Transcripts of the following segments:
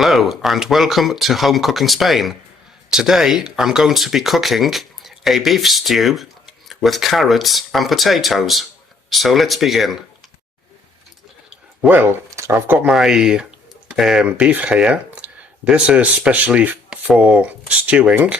Hello and welcome to Home Cooking Spain. Today I'm going to be cooking a beef stew with carrots and potatoes. So let's begin. Well, I've got my beef here. This is specially for stewing.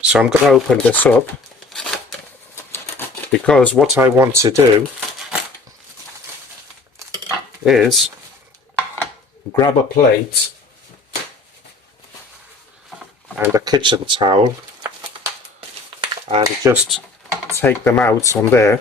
So I'm going to open this up because what I want to do is grab a plate and a kitchen towel and just take them out on there,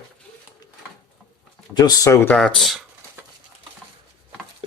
just so that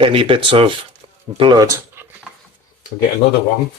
any bits of blood, I'll get another one,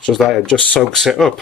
so that it just soaks it up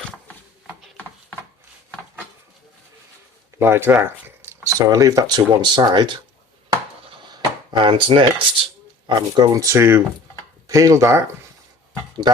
like that. So I'll leave that to one side. And next, I'm going to peel that, and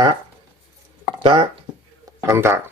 that.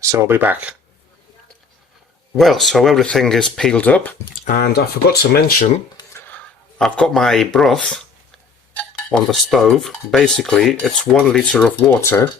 So I'll be back. Well, so everything is peeled up, and I forgot to mention, I've got my broth on the stove. Basically, it's 1 litre of water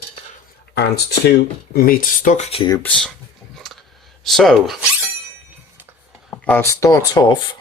and 2 meat stock cubes. So, I'll start off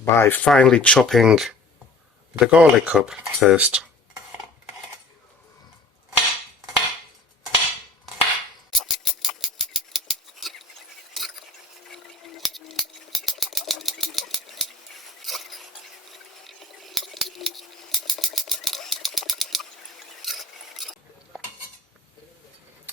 by finely chopping the garlic up first.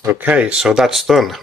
Okay, so that's done.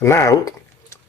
Now,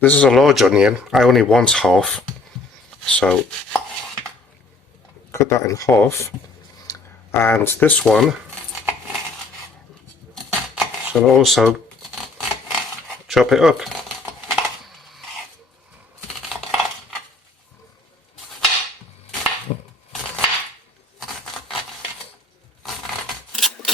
this is a large onion. I only want half. So cut that in half, and this one shall also chop it up.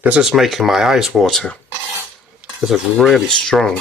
This is making my eyes water. This is really strong.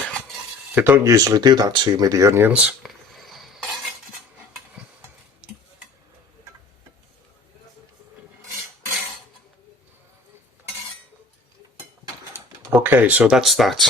They don't usually do that to me, the onions. Okay, so that's that.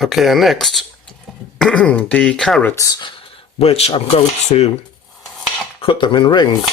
Okay, and next, the carrots, which I'm going to cut them in rings.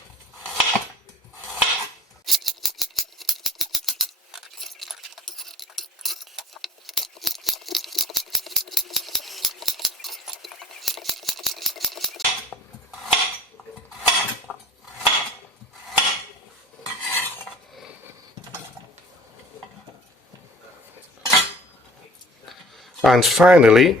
And finally,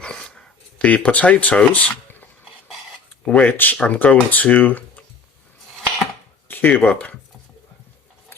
the potatoes, which I'm going to cube up,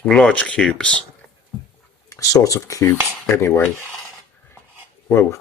large cubes, sort of cubes anyway. Whoa.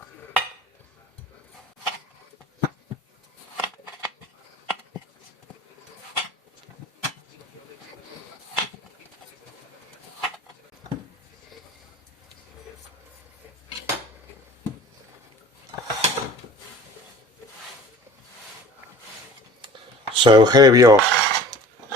So here we are,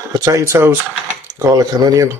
potatoes, garlic and onion,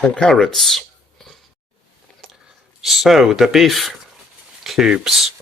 and carrots. So the beef cubes.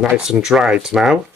Nice and dried now.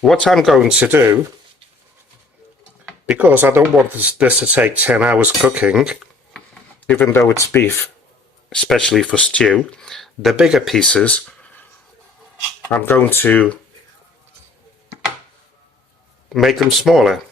What I'm going to do, because I don't want this to take 10 hours cooking, even though it's beef, especially for stew, the bigger pieces I'm going to make them smaller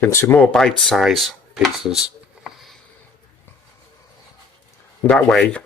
into more bite-sized pieces. That way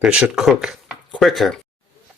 they should cook quicker.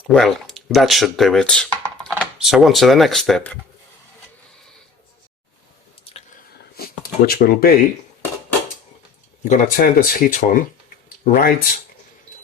Well, that should do it. So on to the next step, which will be I'm going to turn this heat on right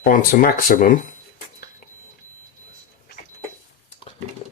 onto maximum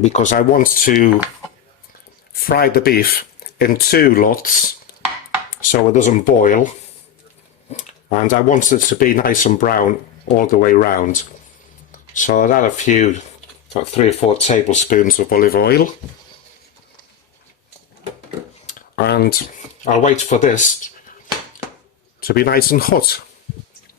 because I want to fry the beef in 2 lots so it doesn't boil, and I want it to be nice and brown all the way round. So I'll add a few, about 3 or 4 tablespoons of olive oil, and I'll wait for this to be nice and hot.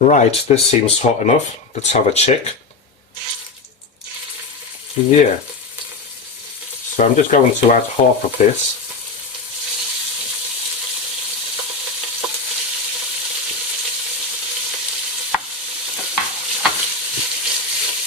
Right, this seems hot enough. Let's have a check. Yeah. So I'm just going to add half of this.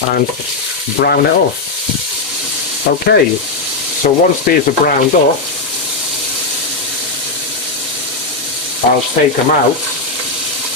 And brown it off. Okay, so once these are browned off, I'll take them out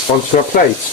onto a plate.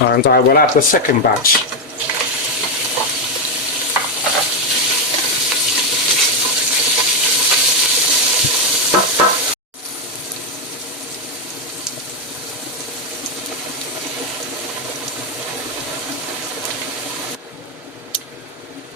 And I will add the second batch.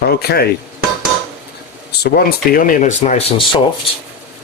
Okay, so once the onion is nice and soft,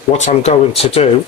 what I'm going to do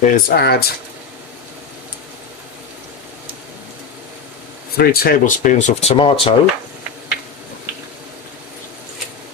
is add 3 tablespoons of tomato,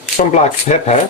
some black pepper,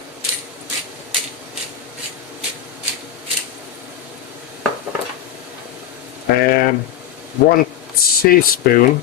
and 1 teaspoon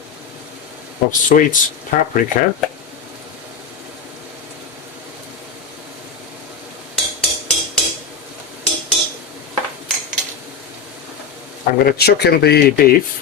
of sweet paprika, I'm going to chuck in the beef,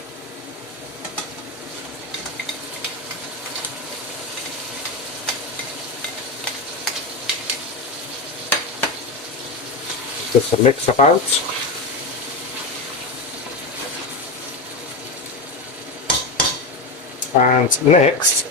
just a mix about, and next,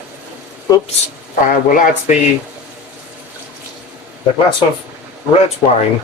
I will add the glass of red wine.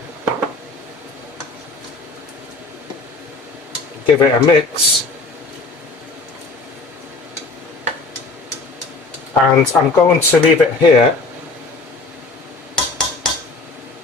Give it a mix, and I'm going to leave it here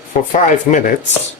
for 5 minutes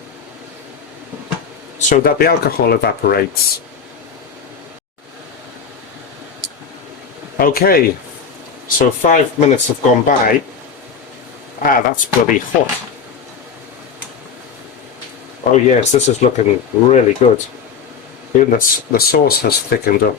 so that the alcohol evaporates. Okay, so 5 minutes have gone by. That's bloody hot. Oh yes, this is looking really good. Even the sauce has thickened up.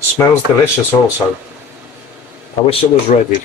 Smells delicious also. I wish it was ready.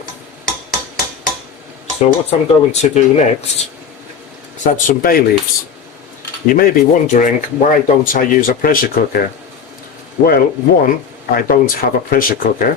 So what I'm going to do next is add some bay leaves. You may be wondering, why don't I use a pressure cooker? Well, one, I don't have a pressure cooker.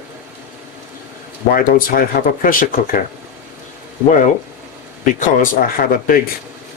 Why don't I have a pressure cooker? Well, because I had a big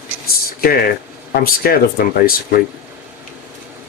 scare. I'm scared of them, basically,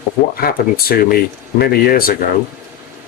of what happened to me many years ago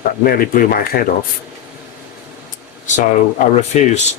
that nearly blew my head off. So I refuse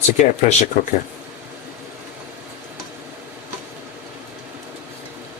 to get a pressure cooker.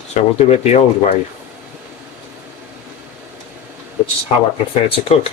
So we'll do it the old way, which is how I prefer to cook.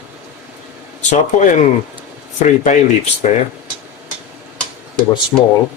So I put in 3 bay leaves there. They were small.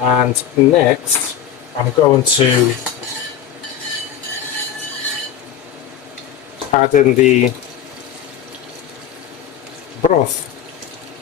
And next, I'm going to add in the broth,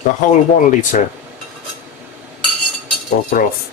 the whole 1 litre of broth,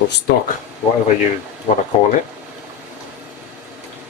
or stock, whatever you want to call it.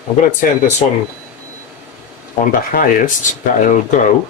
I'm going to turn this on the highest that it'll go,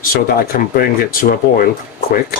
so that I can bring it to a boil quick.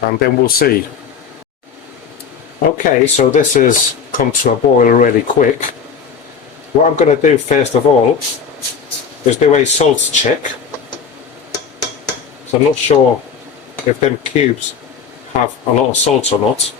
And then we'll see. Okay, so this has come to a boil really quick. What I'm going to do first of all is do a salt check. So I'm not sure if them cubes have a lot of salt or not.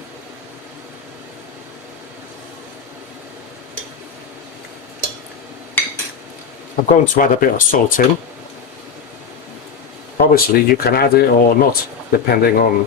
I'm going to add a bit of salt in. Obviously you can add it or not depending on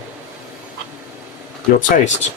your taste.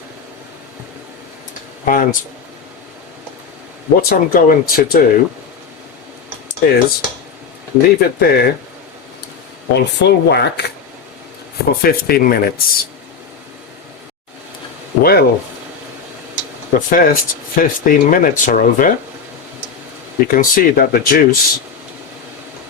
And what I'm going to do is leave it there on full whack for 15 minutes. Well, the first 15 minutes are over. You can see that the juice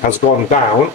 has gone down.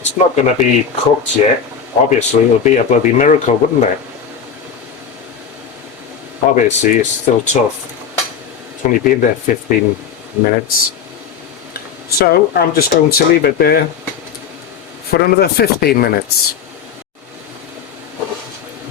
It's not going to be cooked yet. Obviously it would be a bloody miracle, wouldn't it? Obviously it's still tough. It's only been there 15 minutes. So I'm just going to leave it there for another 15 minutes.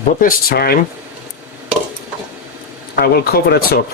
But this time I will cover it up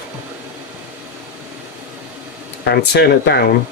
and turn it down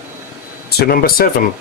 to number 7.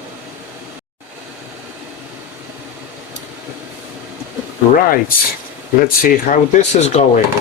Right, let's see how this is going.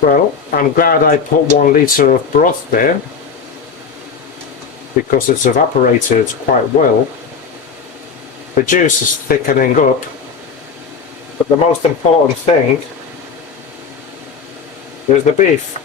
Well, I'm glad I put 1 litre of broth there because it's evaporated quite well. The juice is thickening up, but the most important thing is the beef.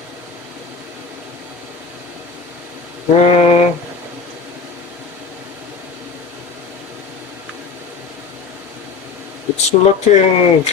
It's looking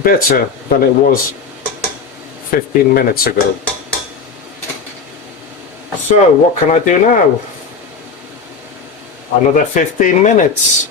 better than it was 15 minutes ago. So what can I do now? Another 15 minutes.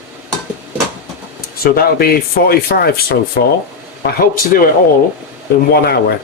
So that'll be 45 so far. I hope to do it all in 1 hour.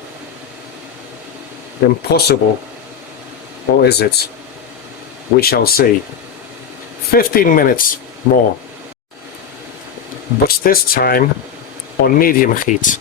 Impossible. Or is it? We shall see. 15 minutes more. But this time on medium heat.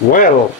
Well,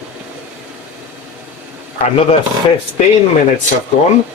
another 15 minutes have gone.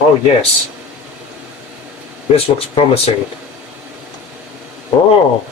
Oh yes, this looks promising. Oh,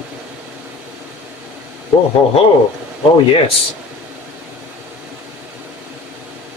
oh ho ho, oh yes.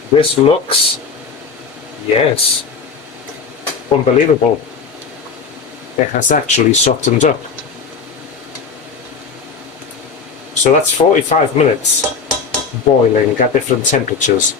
This looks, yes, unbelievable. It has actually softened up. So that's 45 minutes boiling at different temperatures,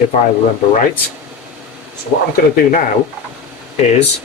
if I remember right. So what I'm going to do now is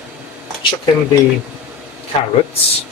chuck in the carrots,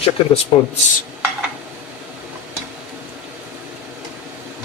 chuck in the spuds,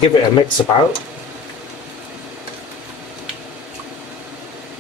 give it a mix about.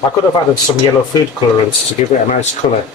I could have added some yellow food colorants to give it a nice colour.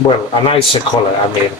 Well, a nicer colour, I mean.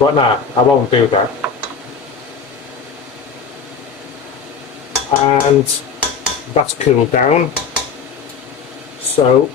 But nah, I won't do that. And that's cooled down. So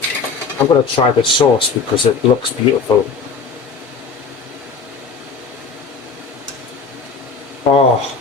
I'm going to try the sauce because it looks beautiful. Oh,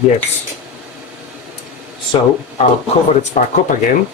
yes. So I'll cover it back up again,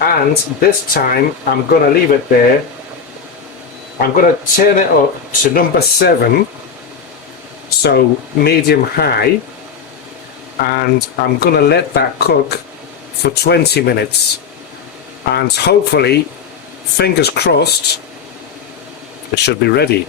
and this time I'm going to leave it there. I'm going to turn it up to number 7, so medium high, and I'm going to let that cook for 20 minutes, and hopefully, fingers crossed, it should be ready.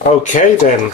Okay then.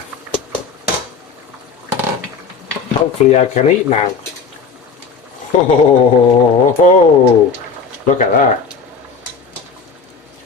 Hopefully I can eat now. Oh, look at that.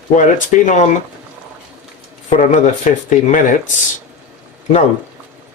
Well, it's been on for another 15 minutes. No,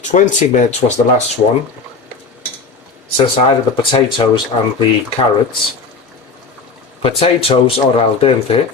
20 minutes was the last one, since I added the potatoes and the carrots. Potatoes are al dente,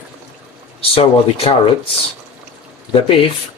so are the carrots. The beef,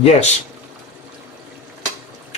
yes.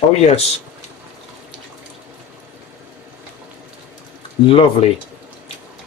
Oh yes. Lovely.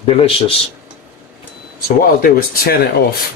Delicious. So what I'll do is turn it off,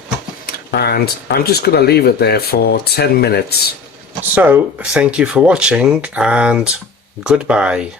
and I'm just going to leave it there for 10 minutes. So thank you for watching, and goodbye.